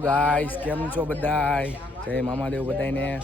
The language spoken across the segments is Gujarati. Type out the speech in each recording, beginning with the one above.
હેલો ગાઈસ, કેમ છો બધાય? જય મામાદેવ બધાને.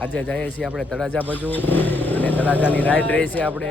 આજે જઈએ છીએ આપણે તળાજા બાજુ અને તળાજાની રાઈડ રહી છે આપણે.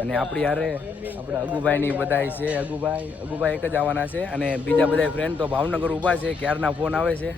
અને આપણી હારે આપણે અગુભાઈની બધાય છે. અગુભાઈ એક જ આવવાના છે અને બીજા બધા ફ્રેન્ડ તો ભાવનગર ઊભા છે. ક્યારના ફોન આવે છે,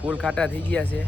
ફૂલ ખાટા થઈ ગયા છે.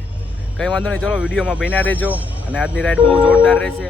કંઈ વાંધો નહીં, ચલો વિડીયોમાં બન્યા રહેજો. અને આજની રાઈડ બહુ જોરદાર રહેશે.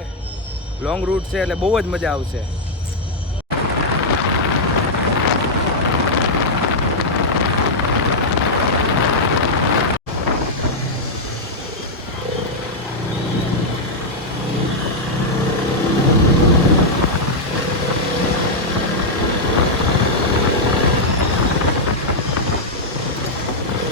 લોંગ રૂટ છે એટલે બહુ જ મજા આવશે.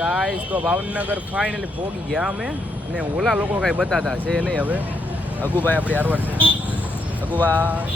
ગાઈસ તો ભાવનગર ફાઇનલી પહોંચી ગયા અમે. અને ઓલા લોકો કાંઈ બતાતા છે નહીં. હવે અગુભાઈ આપણી હારવાર છે. અગુભાઈ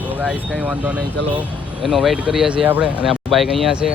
તો ગાઈસ કંઈ વાંધો નહીં, ચલો એનો વેઇટ કરીએ છીએ આપણે. અને અગુભાઈ અહીંયા છે.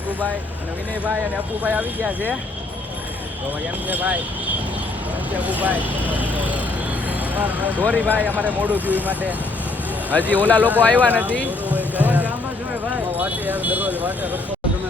અગુભાઈ અને વિનયભાઈ અને અપુભાઈ આવી ગયા છે. તો એમ છે ભાઈ, એમ છે અગુભાઈ. સોરી ભાઈ, અમારે મોડું થયું એ માટે. હજી ઓલા લોકો આવ્યા નથી.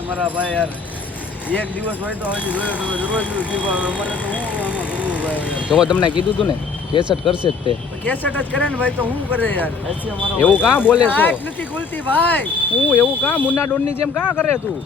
મારા ભાઈ યાર, એક દિવસ હોય તો હજી જોયો તમે દરરોજ અમારે તો હું આમાં કરવું ભાઈ. જો તમને કીધું તું ને, કેસેટ કરશે જ તે. કેસેટ જ કરે ને ભાઈ, તો હું કરે યાર. એવું કાં બોલે છો? નથી ખુલતી ભાઈ. હું એવું કાં મુન્ના ડોનની જેમ કાં કરે તું?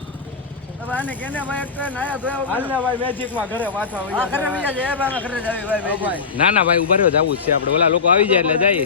આને કેને ભાઈ એક ટ્રેન આયા ધોયા હાલના ભાઈ મેજિકમાં ઘરે પાછા વયા ઘરે વયા જાય ભાઈ, ઘરે જાવી ભાઈ મેજિક. ના ના ભાઈ, ઉભા રહ્યો, જાવું જ છે આપણે. ઓલા લોકો આવી જાય એટલે જઈએ.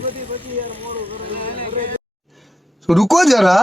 रुको जरा,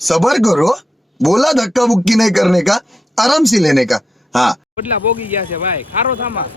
सबर करो, बोला धक्का बुक्की नहीं करने का, आराम से लेने का. हाँ, કેટલા ભોગી ગયા છે ભાઈ, ખારો થામા.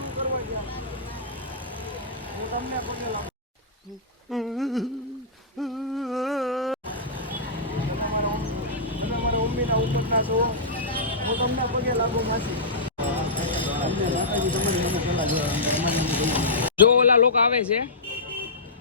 જો ઓલા લોકો આવે છે,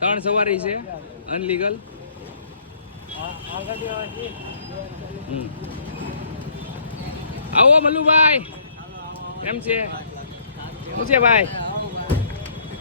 3 સવારી છે અનલીગલ. આવો મલ્લુભાઈ, કેમ છે? શું છે ભાઈ?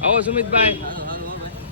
આવો સુમિતભાઈ.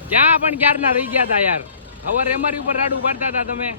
ક્યાં પણ ક્યારના રહી ગયા હતા યાર. હવે અમારી ઉપર રાડું પાડતા હતા તમે.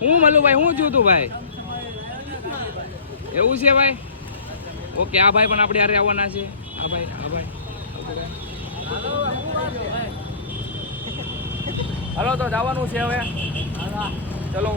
હું મલ્લુભાઈ, હું છું તું ભાઈ? એવું છે ભાઈ? ઓકે, આ ભાઈ પણ આપણે હારે આવવાના છે. આ ભાઈ, આ ભાઈ. હાલો તો જવાનું છે હવે. ચલો.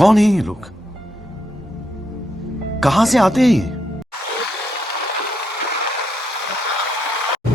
कौन है ये लोग? कहां से आते हैं ये?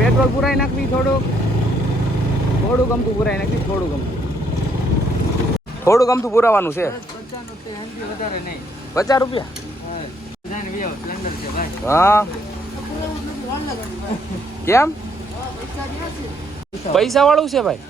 પેટ્રોલ પુરાઈ નાખવી, થોડું ગમતું પુરાઈ નાખવી, થોડું ગમતું પુરાવાનું છે. 50 રૂપિયા. હા, કેમ પૈસા વાળું છે ભાઈ?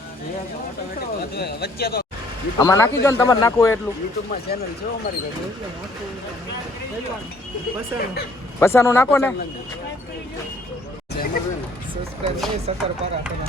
આમાં નાખી દો ને, તમારે નાખવું હોય એટલું. પસાનું નાખો ને.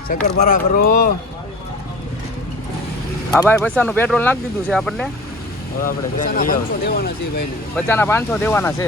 શકરપારા કરો. હા ભાઈ, પચાસનું પેટ્રોલ નાખી દીધું છે આપણને. હવે આપણે 500 દેવાના છે ભાઈ. 500 દેવાના છે.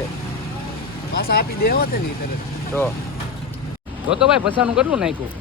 પાછા આપી દેવા તે નહીં તરત. તો ભાઈ પચાસનું કેટલું નાખ્યું?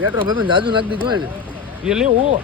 પેટ્રોલ ભાઈ જાજુ નાખી દીધું હોય ને એ લેવું.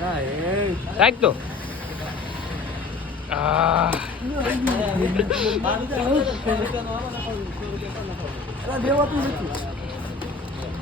હા એ રાખ તો.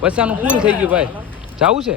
પચાસનું ફૂલ થઈ ગયું ભાઈ. જાવું છે?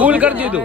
ફૂલ કરી દીધું,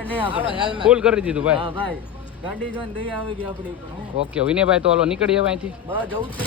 ફૂલ કરી દીધું ભાઈ. ગાડી જોઈને દઈ આવી ગઈ આપણી. ઓકે વિનયભાઈ, તો હાલો નીકળીએ હવે અહીંથી. બસ જવું છે.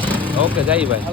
ઓકે જઈએ ભાઈ.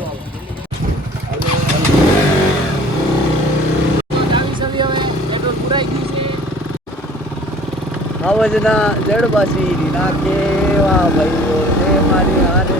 આવજના જડબાસી ના કેવા ભાઈઓ રે મારી હારે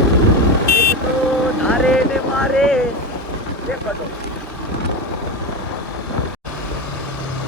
તો ધારે ને મારે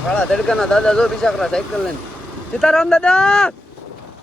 કાળા ધડકાના દાદા જો બિચારા સાયકલ લઈને સીતારામ દાદા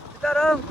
સીતારામ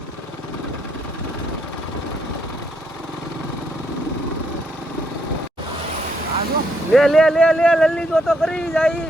લે લે લે લે લલ્લી જો તો કરી જાય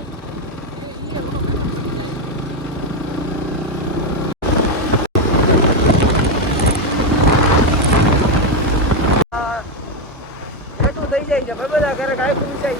એટલું થઈ જાય છે ભાઈ બધા ક્યારેક આખું વિસાઈ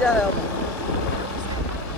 જાય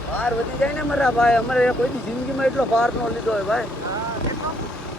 ભાર વધી જાય ને મારા ભાઈ અમારે કોઈ જિંદગીમાં એટલો ભાર નો લીધો હોય ભાઈ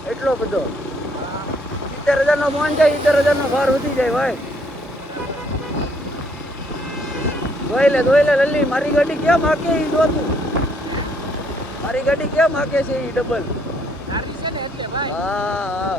એટલો બધો 70,000 નો ફોન જાય 70,000 નો ભાર વધી જાય ભાઈ જોઈ લે લલ્લી મારી ગાડી કેમ હાકે એ જોતું મારી ગાડી કેમ હાકે છે એ ડબલ હા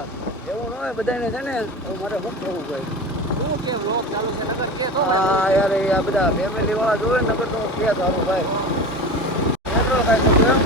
એવું ન હોય બધાને છે ને મારે શું કહેવું ભાઈ હા યાર આ બધા ફેમિલી વાળા જોવે ને નકર તો કે સારું ભાઈ પેટ્રોલ ખાઈ શકું એમ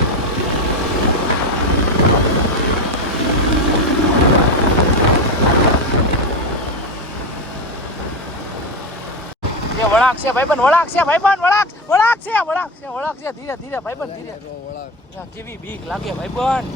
વળાક છે ભાઈબંધ વળાક છે ધીરે ધીરે ભાઈબંધ ધીરે કેવી બીક લાગે ભાઈબંધ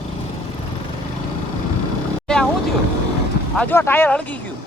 શું થયું આ જો ટાયર હળગી ગયું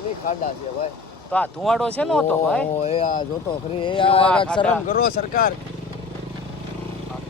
ની ખાડા છે ભાઈ તો આ ધુવાડો છે નો તો ભાઈ એ આ જોતો ખરી એ કેવા આ ખાડા? શરમ કરો સરકાર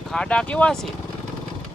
ખાડા કેવા છે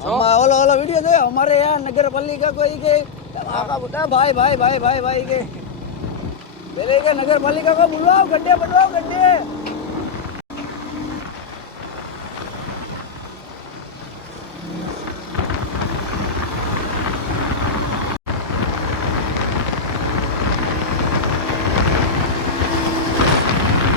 જો ઓલો વિડિયો જોયો અમારે યાર નગરપાલિકા કોઈ કે આખા બધા ભાઈ કે પેલે કે नगरपालिका को बुलाओ गड्ढे बनवाओ गड्ढे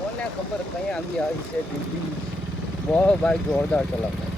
કોને ખબર કઈ આવી આવી છે દીદી બહુ બાઈક જોરદાર ચલાવતા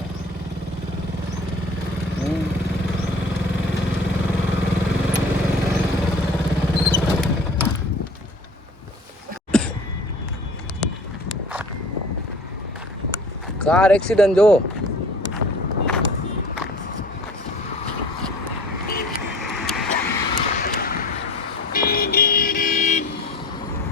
કાર એક્સિડન્ટ જો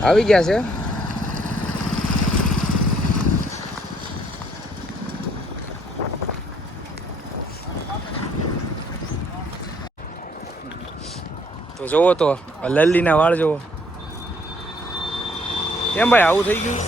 આવી ગયા છે તો જોવો તો લલ્લીના વાળ જોવો કેમ ભાઈ આવું થઈ ગયું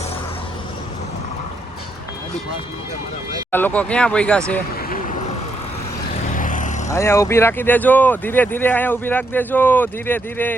આ લોકો ક્યાં ભેગા છે અહીંયા ઊભી રાખી દેજો ધીરે ધીરે અહીંયા ઊભી રાખી દેજો ધીરે ધીરે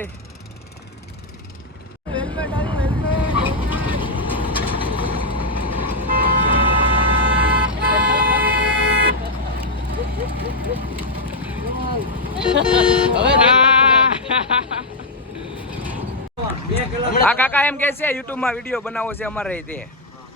આ કાકા એમ કે છે યુટ્યુબ માં વિડીયો બનાવો છે અમારે તે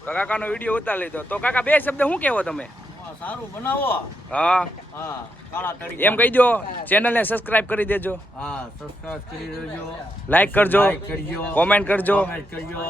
તો કાકાનો વિડીયો ઉતારી લીધો તો કાકા બે શબ્દ શું કહેવો તમે સારું બનાવો હા હા કાળા તળી એમ કહી દો ચેનલ ને સબસ્ક્રાઇબ કરી દેજો હા સબસ્ક્રાઇબ કરી દેજો લાઈક કરજો કરજો કોમેન્ટ કરજો કોમેન્ટ કરજો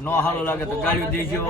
નો હાલો લાગે તો ગાળ્યું દેજો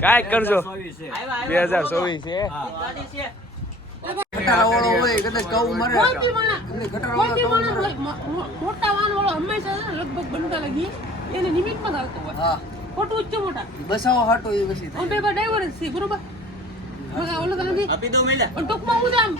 કાંઈક કરજો 2024 2024 છે ખટારાવાળો હોય કદાચ કઉ મરે મોટા વાન વાળો હંમેશા લગભગ બનતા લગી એને નિમિત્તમાં ચાલતો હોય હા ખોટું ઉચ્ચ મોટા બસાવો હાટો એ પછી અમે બે ડ્રાઈવર જ છે બરોબર મગા ઓલો તો નથી આપી દો મેલા પણ ટૂંકમાં હું આમ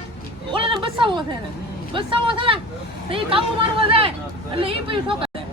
ઓલાને બસાવો છે ને તો એ કાબુ મારવા જાય એટલે એ પછી ઠોકાય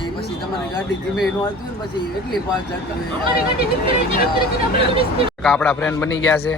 એ પછી તમારી ગાડી ધીમે નો આવતી ને પછી એટલી પાસ જતી અમારી ગાડી નીકળી જાય આપણી ગાડી કાકા આપણા ફ્રેન્ડ બની ગયા છે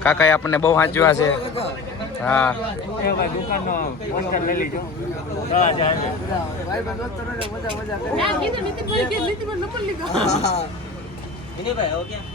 કાકાએ આપણને બહુ સાચવ્યા છે હા દુકાનનો પોસ્ટર લઈ લીધો ભાઈ બંધ તો મજા ના કીધું નીતિનભાઈ કે નીતિનભાઈ નંબર લીધો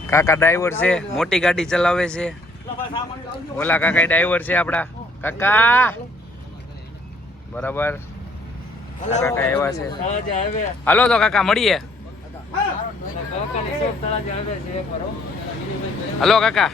કાકા ડ્રાઈવર છે મોટી ગાડી ચલાવે છે ઓલા કાકા ડ્રાઈવર છે આપડા કાકા બરાબર કાકા એવા છે હાલો તો કાકા મળીએ હલો કાકા,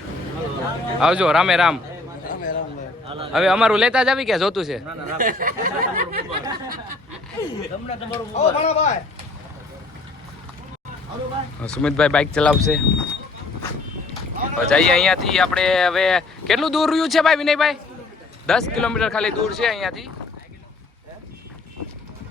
આવજો. રામે રામ. હવે અમારું લેતા જ આવી કે જોતું છે? સુમિતભાઈ બાઇક ચલાવશે. જઈએ અહીંયાથી આપણે. હવે કેટલું દૂર રહ્યું છે ભાઈ વિનયભાઈ? 10 કિલોમીટર ખાલી દૂર છે અહીંયાથી.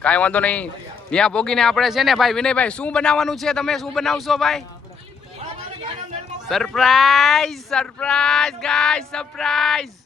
કાંઈ વાંધો નહીં. ત્યાં પોગીને આપણે છે ને ભાઈ વિનયભાઈ શું બનાવવાનું છે? તમે શું બનાવશો ભાઈ? Surprise, surprise guys, surprise.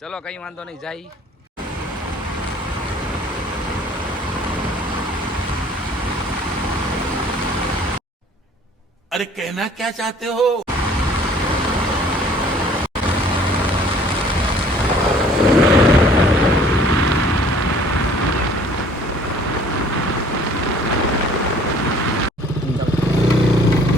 ચલો કઈ વાંધો નહીં, જાય. अरे कहना क्या चाहते हो?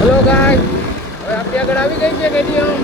હેલો ગાઈસ, હવે આપણી આગળ આવી ગઈ છે કેટીએમ.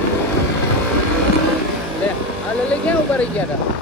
લે આ લઈ ક્યાં ઉભા રહી ગયા હતા?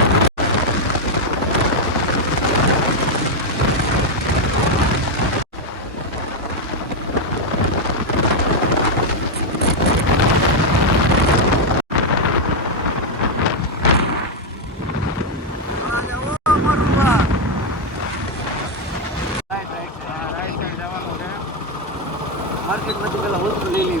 માર્કેટમાંથી પેલા વસ્તુ લઈ લઈ.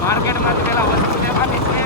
માર્કેટમાંથી પેલા વસ્તુ લેવાની છે.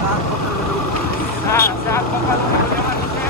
હા, શાક પકાવવાનું લેવાનું છે.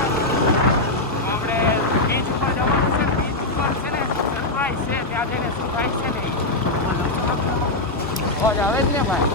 આપણે બીચ ઉપર જવાનું છે. બીચ ઉપર છે ને સરપ્રાઈઝ છે. ત્યાં જઈને શું થાય છે ને મોજ આવે જ ને ભાઈ.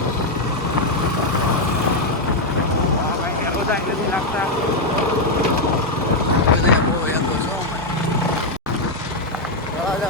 હા ભાઈ, રોજા નથી લાગતા.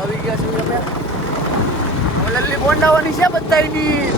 આવી ગયા છે અમે. લલ્લી બોંડાવાની છે બધાયની.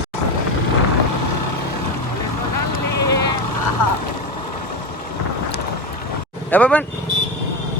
હે ભાઈ,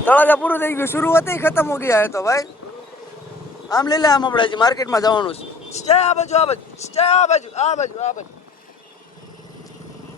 તળાજા પૂરું થઈ ગયું. શરૂઆત ખતમ હો ગયા હે તો ભાઈ. આમ લઈ લે, આમ આપણે હજી માર્કેટમાં જવાનું છે. સ્ટે આ બાજુ, આ બાજુ, સ્ટે આ બાજુ, આ બાજુ, આ બાજુ.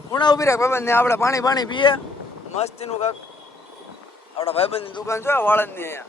ખૂણા ઉભી રાખ ભાઈબંધ ને. આપણે પાણી પાણી પીએ મસ્તીનું કાક. આપણા ભાઈબંધની દુકાન છે વાળંદની અહીંયા.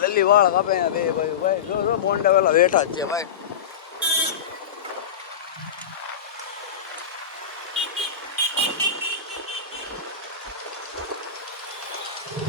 લલ્લી વાળ કાપે બે ભાઈ. ભાઈ જો જો બોંડા વેલા બેઠા જ છે ભાઈ.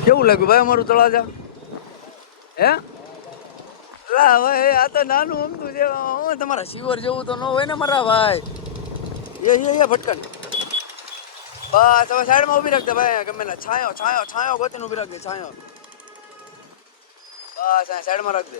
કેવું લાગ્યું ભાઈ અમારું તળાજા? હે લા ભાઈ, આ તો નાનું અમતું છે. તમારા શિવર જેવું તો ન હોય ને મારા ભાઈ. એ ભટકન બસ. હવે સાઈડમાં ઉભી રાખજે ભાઈ. ગમે ના છાંયો છાંયો છાંયો ગોતીને ઉભી રાખજે. છાંયો બસ સાઈડમાં રાખ દે.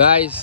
ગાઈસ,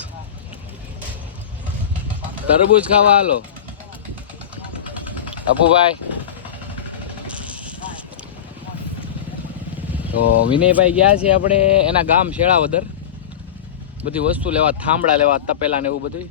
તરબૂચ ખાવા હાલો. અપુભાઈ તો વિનયભાઈ ગયા છે આપણે એના ગામ શેળાવદર. બધી વસ્તુ લેવા, થાંભળા લેવા, તપેલા ને એવું બધું.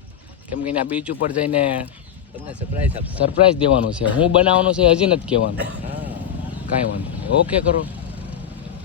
કેમ કે ત્યાં બીચ ઉપર જઈને તમને સરપ્રાઈઝ દેવાનું છે. હું બનાવવાનું છે હજી નથી કહેવાનું. કાંઈ વાંધો નહીં, ઓકે કરો.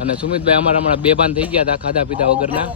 અને સુમિતભાઈ અમારા હમણાં બેભાન થઈ ગયા હતા ખાધા પીધા વગરના,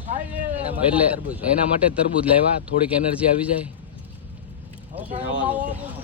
એટલે એના માટે તરબૂજ લાવ્યા. થોડીક એનર્જી આવી જાય.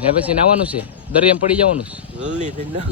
હે પછી નાવાનું છે, દરિયામાં પડી જવાનું છે,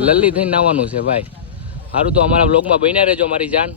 લલ્લી થઈને નાવાનું છે ભાઈ. સારું, તો અમારા વ્લોગમાં બન્યા રહેજો મારી જાન.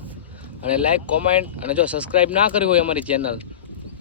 અને લાઈક, કોમેન્ટ અને જો સબસ્ક્રાઈબ ના કર્યું હોય અમારી ચેનલ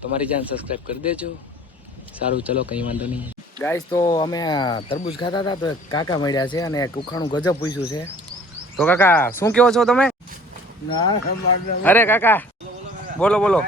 તો મારી જાન સબસ્ક્રાઈબ કરી દેજો. સારું, ચલો કંઈ વાંધો નહીં. ગાઈસ, તો અમે તરબૂજ ખાતા હતા તો એક કાકા મળ્યા છે અને એક ઉખાણું ગજબ પૂછ્યું છે. તો કાકા શું કહો છો તમે? અરે કાકા બોલો બોલો.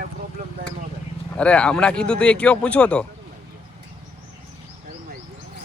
અરે હમણાં કીધું તો એ કયો પૂછો તો?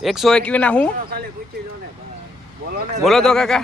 121 ના હું બોલો તો કાકા.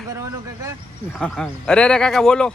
અરે અરે કાકા બોલો.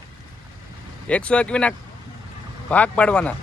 121 ના ભાગ પાડવાના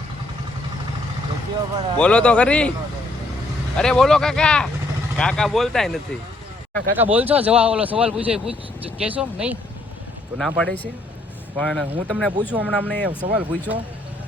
બોલો તો ખરી. અરે બોલો કાકા. કાકા બોલતા નથી. કાકા બોલશો? જવાબ ઓલો સવાલ પૂછ્યો કહેશો નહીં તો ના પાડે છે. પણ હું તમને પૂછું, હમણાં અમને એ સવાલ પૂછ્યો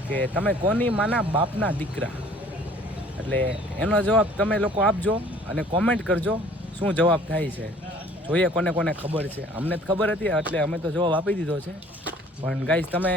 કે તમે કોની માના બાપના દીકરા? એટલે એનો જવાબ તમે લોકો આપજો અને કોમેન્ટ કરજો શું જવાબ થાય છે. જોઈએ કોને કોને ખબર છે. અમને જ ખબર હતી એટલે અમે તો જવાબ આપી દીધો છે. પણ ગાઈઝ, તમે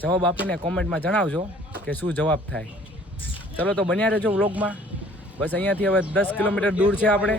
જવાબ આપીને કોમેન્ટમાં જણાવજો કે શું જવાબ થાય. ચલો તો બન્યા રહેજો વ્લોગમાં. બસ અહીંયાથી હવે 10 કિલોમીટર દૂર છે આપણે,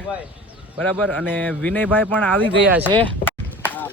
બરાબર. અને વિનયભાઈ પણ આવી ગયા છે.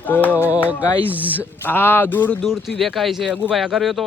તો ગાઈઝ આ દૂરથી દેખાય છે. અગુભાઈ આ કર્યો તો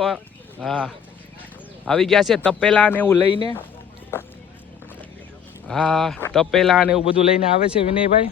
હા આવી ગયા છે તપેલા ને એવું લઈને. હા તપેલા ને એવું બધું લઈને આવે છે વિનયભાઈ.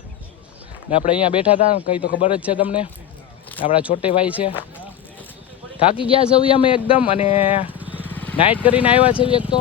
ને આપણે અહીંયા બેઠા હતા, કંઈ તો ખબર જ છે તમને. આપણા છોટે ભાઈ છે, થાકી ગયા છે અમે એકદમ, અને નાઇટ કરીને આવ્યા છે એક તો.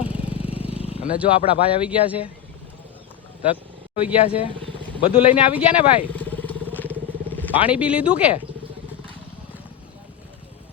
અને જો આપણા ભાઈ આવી ગયા છે, તક આવી ગયા છે, બધું લઈને આવી ગયા ને ભાઈ. પાણી બી લીધું કે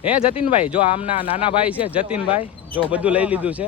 હે જતીનભાઈ? જો આમના નાના ભાઈ છે જતીનભાઈ, જો બધું લઈ લીધું છે.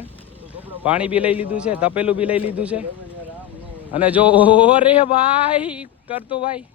પાણી બી લઈ લીધું છે, તપેલું બી લઈ લીધું છે. અને જો અરે ભાઈ કરતો ભાઈ,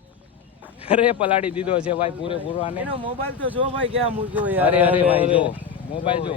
અરે પલાડી દીધો છે ભાઈ પૂરેપૂરો. આને મોબાઈલ તો જો ભાઈ ક્યાં મૂક્યો યાર. અરે અરે ભાઈ જો મોબાઈલ જો.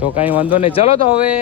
તો કાંઈ વાંધો નહીં, ચલો તો હવે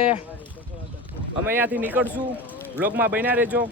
અમે અહીંયાથી નીકળશું. વ્લોગમાં બન્યા રહેજો.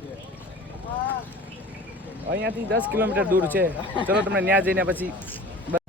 અહીંયાથી 10 કિલોમીટર દૂર છે. ચલો તમને ત્યાં જઈને પછી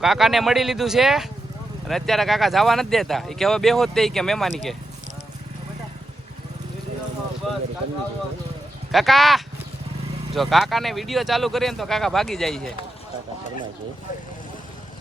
કાકાને મળી લીધું છે. અને અત્યારે કાકા જવા નથી દેતા, એ કે હવે બેહો જ તે કે મહેમાની કે. કાકા જો કાકાને વિડીયો ચાલુ કરીએ ને તો કાકા ભાગી જાય છે.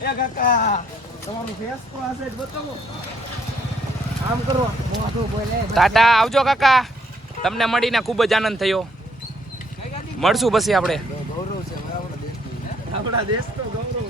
એ કાકા તમારું ફેસ તો આ સાઈડ બતાવો. આમ કરો મોઢું બોલે. ટાટા આવજો કાકા, તમને મળીને ખૂબ જ આનંદ થયો. મળશું પછી આપણે. ગૌરવ છે આપણા દેશ તો ગૌરવ.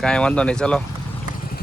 કાંઈ વાંધો નહીં, ચલો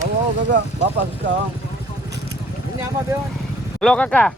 આવો કાકા બાપા સુતા આમ આમાં બેવાનું. હલો કાકા.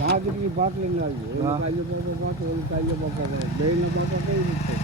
ભાગની ભાગ લઈને આવજો. કાલે બાપા ઓલી કાલે બાપા બેયના બાપા કઈ રીતે?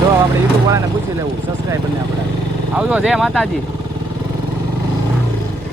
જો આપણે યુટ્યુબ વાળાને પૂછી લેવું, સબસ્ક્રાઈબરને આપણે. આવજો, જય માતાજી.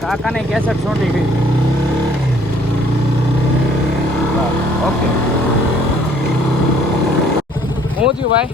કાકાને કેસેટ છોટી ગઈ. ઓકે હું થયું ભાઈ?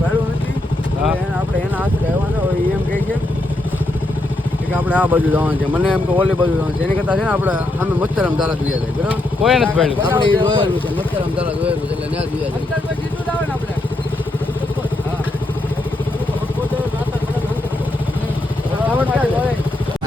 ભાડું નથી. હા. આપણે એના હાથ રહેવાના હોય એમ કહે છે કે આપણે આ બાજુ જવાનું છે. મને એમ કે ઓલી બાજુ જવાનું છે. એની કરતા છે ને આપણે સામે મચ્છરામ તારા જોયા જાય બરાબર. કોઈ નથી પડ્યું. આપણે એ જોયેલું છે, મચ્છરામ તારા જોયેલું છે, એટલે ત્યાં જોયા જાય.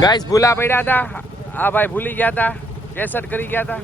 ગાઈસ ભૂલા પડ્યા હતા. આ ભાઈ ભૂલી ગયા હતા, કેસેટ કરી ગયા હતા.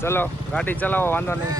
ચલો ગાડી ચલાવો, વાંધો નહીં.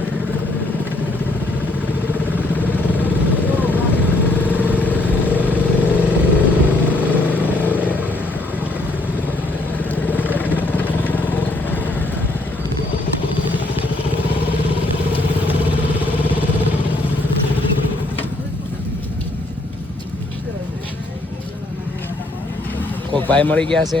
કોઈક ભાઈ મળી ગયા છે,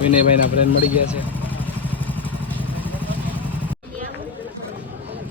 વિનયભાઈના ફ્રેન્ડ મળી ગયા છે.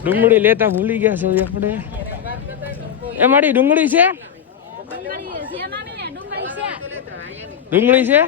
ડુંગળી લેતા ભૂલી ગયા છે આપણે. એ મારી ડુંગળી છે, ડુંગળી છે.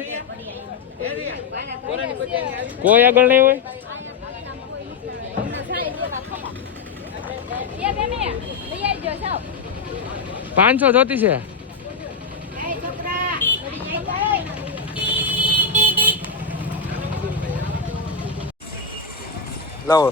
કોઈ આગળ નહીં હોય. 500 જોતી છે. લાવો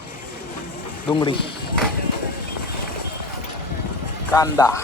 ડુંગળી, કાંદા.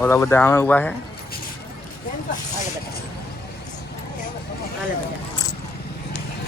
ઓલા બધા આમે ઉભા છે.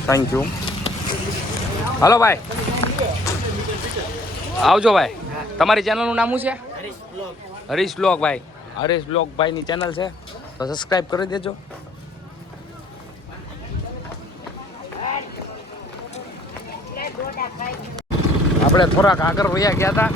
Thank you. હાલો ભાઈ, આવજો ભાઈ. તમારી ચેનલનું નામ શું છે? હરીશ બ્લોગ ભાઈ. હરીશ બ્લોગ ભાઈની ચેનલ છે, તો સબસ્ક્રાઈબ કરી દેજો. આપણે થોડાક આગળ વયા ગયા હતા.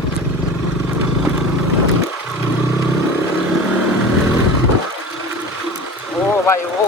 ઓ ભાઈ ઓ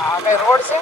આ કઈ રોડ છે?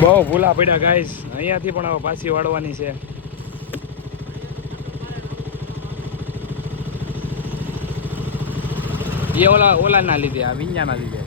બહુ ભૂલા પડ્યા ગાઈસ. અહીંયાથી પણ હવે પાછી વાળવાની છે. એ ઓલા ના લીધે આ વિඤ્ઞા ના લીધે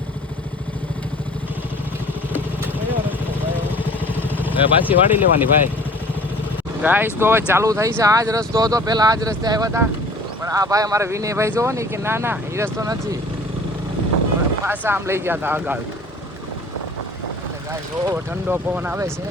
હવે પાછી વાળી લેવાની ભાઈ. ગાઈસ તો હવે ચાલુ થઈ છે. આ જ રસ્તો હતો, પેલા આ જ રસ્તે આવ્યા હતા, પણ આ ભાઈ અમારે વિનયભાઈ જોવો ને કે ના ના એ રસ્તો નથી, પણ પાછા આમ લઈ ગયા હતા આગળ. ગાઈસ ઓ ઠંડો પવન આવે છે,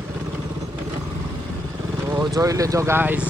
તો જોઈ લેજો ગાઈસ.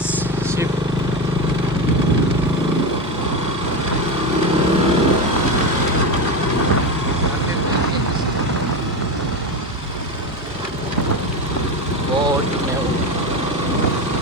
શિપ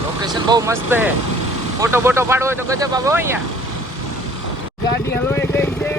લોકેશન બહુ મસ્ત છે. ફોટો બોટો પાડવો હોય તો ગજબ આવો અહીંયા. ગાડી હલવાઈ ગઈ છે.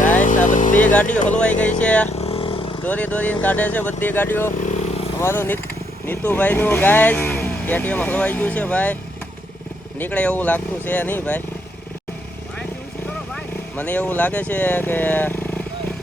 ગાઈસ આ બધી ગાડીઓ હલવાઈ ગઈ છે, દોરીને કાઢે છે બધી ગાડીઓ. અમારું નીતુભાઈનું ગાઈસ KTM હલવાઈ ગયું છે ભાઈ. નીકળે એવું લાગતું છે નહીં ભાઈ. મને એવું લાગે છે કે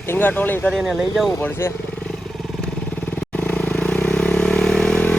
ટીંગાટોળી કરીને લઈ જવું પડશે.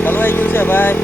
હલવાઈ ગયું છે ભાઈ.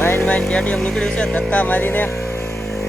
ગાઈસ માઇન KTM નીકળ્યું છે, ધક્કા મારીને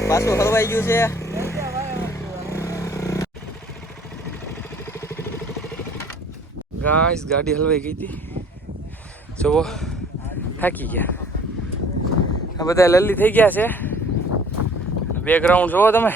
પાછું હલવાઈ ગયું છે. ગાઈસ ગાડી હલવાઈ ગઈ હતી, જુઓ થાકી ગયા. આ બધા લલ્લી થઈ ગયા છે. બેકગ્રાઉન્ડ જુઓ તમે,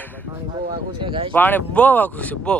પાણી બહુ આખું છે બહુ.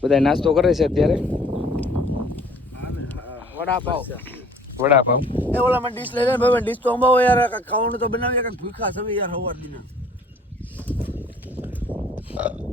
બધા નાસ્તો કરે છે અત્યારે. વડાપાવ એ ઓલા માં ડીશ લઈ લે ભાઈ, ડીશ તો અંબાવો યાર, કાંઈક ખાવાનું તો બનાવી, કાંઈક ભૂખા સવે યાર હવાર દીના.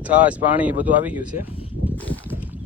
છાશ પાણી બધું આવી ગયું છે.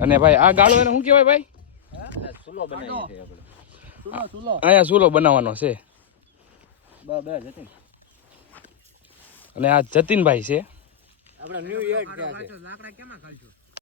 અને ભાઈ આ ગાળો એને શું કહેવાય ભાઈ? અહીંયા ચૂલો બનાવવાનો છે. અને આ જતીનભાઈ છે.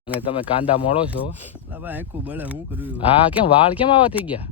અને તમે કાંદા મળો છો. ભાઈ આખું બળે હું કર્યું. હા કેમ વાળ કેમ આવા થઈ ગયા?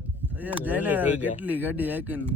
કેટલી ગાડી આકીને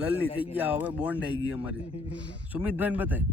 લલ્લી થઈ ગયા, હવે બોન્ડ આવી ગઈ અમારી. સુમિતભાઈ ને બતાય.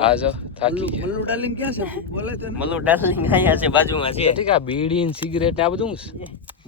હા જો થાકી ગયા. મલ્લુ ડાર્લિંગ ક્યાં છે? બોલે તો મલ્લુ ડાર્લિંગ અહીંયા છે, બાજુમાં છે. ઠીક આ બીડી ને સિગરેટ આ બધું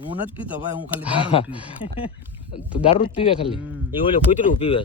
હું નથી પીતો ભાઈ, હું ખાલી દારૂ પીઉં. તો દારૂ જ પીવે ખાલી. એ ઓલો કૂતરું પીવે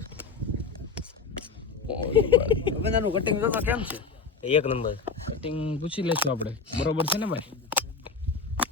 હવે નાનું કટિંગ જોતો કેમ છે? એક નંબર. કટિંગ પૂછી લેશું આપણે, બરોબર છે ને ભાઈ?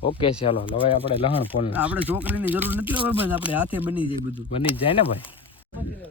ઓકે ચાલો હવે આપણે લહણ ફોન આપણે છોકરીની જરૂર નથી હવે ભાઈ, આપણે હાથે બની જાય બધું. બની જ જાય ને ભાઈ.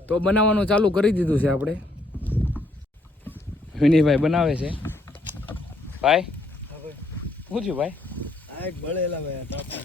તો બનાવવાનું ચાલુ કરી દીધું છે આપણે. વિનયભાઈ બનાવે છે. ભાઈ શું થયું ભાઈ? આ એક બળેલા ભાઈ તાપા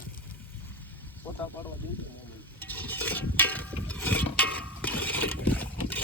પોતા પાડવા દે.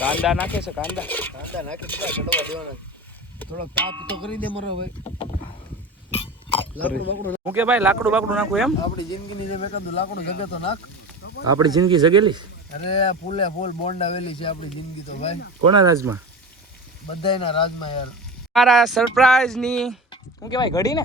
કાંદા નાખે છે, કાંદા નાખી દીધા, ચડવા દેવાના. થોડો તાપ તો કરી દે મારો ભાઈ. લાકડું બાકડું હું કે ભાઈ લાકડું બાકડું નાખું એમ? આપણી જિંદગીની જેમ એકાદું લાકડું જગે તો નાખ. આપણી જિંદગી જગેલી અરે ફૂલે ફૂલ બોન્ડ આવેલી છે આપણી જિંદગી તો ભાઈ, કોના રાજમાં? બધાયના રાજમાં યાર. મારા સરપ્રાઈઝ ની શું કહેવાય ઘડી ને,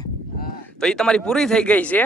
તો એ તમારી પૂરી થઈ ગઈ છે.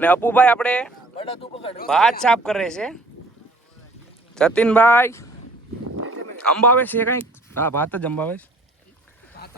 ને અપુભાઈ આપણે ભાત સાફ કરે છે. જતીનભાઈ અંબાવે છે કંઈક, હા ભાત જ અંબાવે છે.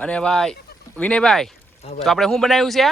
અને ભાઈ વિનયભાઈ તો આપણે શું બનાવ્યું છે?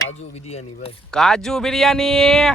કાજુ બિરયાની ભાઈ. કાજુ બિરયાની.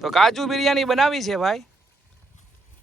તો કાજુ બિરયાની બનાવી છે ભાઈ.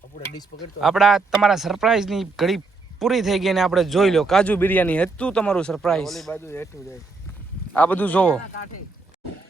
આપણે ડીશ પકડતો આપણા તમારા સરપ્રાઈઝની ઘડી પૂરી થઈ ગઈ ને આપણે જોઈ લો કાજુ બિરયાની હતું તમારું સરપ્રાઈઝ. ઓલી બાજુ હેઠું જાય. આ બધું જોવો.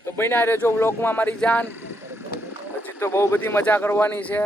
તો બન્યા રહેજો વ્લોગમાં મારી જાન. હજી તો બહુ બધી મજા કરવાની છે.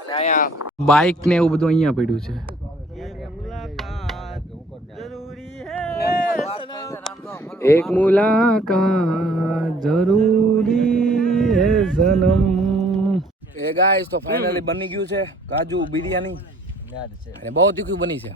અને અહીંયા બાઇક ને એવું બધું અહીંયા પડ્યું છે. એક મુલાકાત જરૂરી હે સનમ. એ ગાઈસ તો ફાઇનલી બની ગયું છે કાજુ બિરયાની. અને બહુ તીખું બની છે.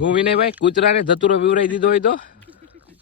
હું વિનયભાઈ કૂતરાને ધતુરો વિવરાઈ દીધો હોય તો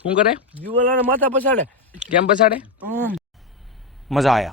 શું કરે? જીવલાને માથા પછાડે. કેમ પછાડે? मजा आया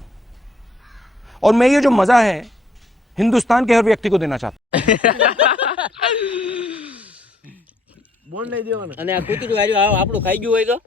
और मैं ये जो मजा है हिंदुस्तान के हर व्यक्ति को देना चाहता બોન્ડ લઈ દેવાનો. અને આ કૂતરું આવ્યું આપણું ખાઈ ગયું હોય તો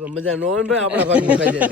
તો મજા ન હોય ને ભાઈ, આપણા ભાગનું ખાઈ જાય.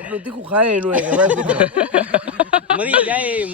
એટલું તીખું ખાય એનું કે ભાઈ કૂતરો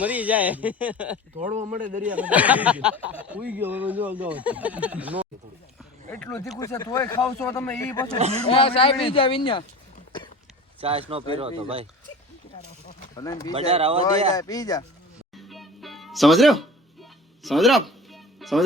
મરી જાય દોડવા મળે દરિયા ઉઈ ગયો હવે જો અગાઉ. એટલું તીખું છે તોય ખાવ છો તમે ઈ પાછું સાહેબ પી જા વિન્યા ચાસ નો પીરો તો ભાઈ બજાર આવવા દે પી જા. समझ रहे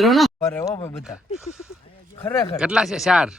हो ना અરે ઓ ભાઈ બધા ખરેખર કેટલા છે 4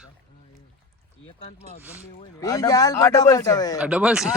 પી જા હાલ ડબલ છે ડબલ છે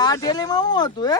આ થેલીમાં હું હતું હે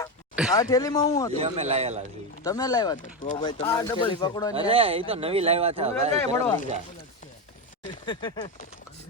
આ થેલીમાં હું હતું અમે લાયેલા છે તમે લાવ્યા હતા તો ભાઈ તમે ડબલ પકડો ને અરે એ તો નવી લાવ્યા હતા ભાઈ પડવા. બીજા.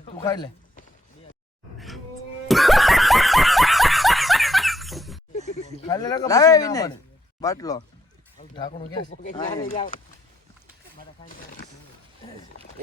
તું ખાઈ લે ખાઈ લે કે પછી ના પડે. બાટલો ઢાંકણું કે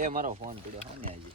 એ મારો ફોન પડ્યો હા ને હજી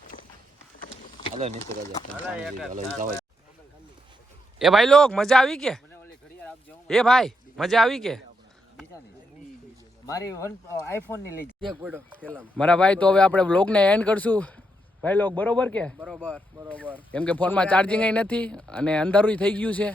હાલો નીચે રાજા હાલો જાવ એ ભાઈ લોગ મજા આવી કે એ ભાઈ મજા આવી કે મારી આઈફોન ની લઈ એક પડો થેલામાં. મારા ભાઈ તો હવે આપણે બ્લોગને એન્ડ કરશું ભાઈ લોગ બરોબર કે બરોબર કેમ કે ફોનમાં ચાર્જિંગ નથી અને અંધારું થઈ ગયું છે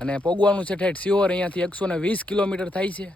અને પોગવાનું છે ઠેઠ સિયોર અહીંયાથી 120 કિલોમીટર થાય છે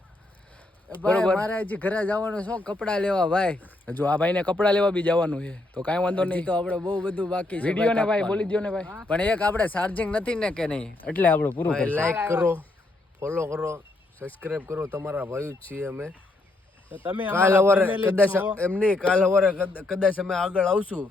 બરોબર. મારે હજી ઘરે જવાનું શું કપડા લેવા ભાઈ. જો આ ભાઈને કપડાં લેવા બી જવાનું છે તો કાંઈ વાંધો નહીં. તો આપણે બહુ બધું બાકી છે વિડીયો ને ભાઈ બોલી દો ને ભાઈ. પણ એક આપણે ચાર્જિંગ નથી ને કે નહીં એટલે આપણે પૂરું કરી લાઈક કરો ફોલો કરો સબસ્ક્રાઇબ કરો તમારા ભાઈ જ છીએ અમે. કાલ સવારે કદાચ એમ નહીં કાલ સવારે કદાચ અમે આગળ આવશું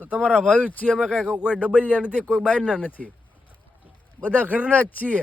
તો તમારા ભાઈ જ છીએ અમે કઈ કોઈ ડબલિયા નથી કોઈ બહારના નથી બધા ઘરના જ છીએ.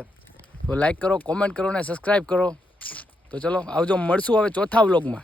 તો લાઈક કરો કોમેન્ટ કરો ને સબસ્ક્રાઇબ કરો. તો ચલો આવજો મળશું હવે ચોથા વ્લોગમાં.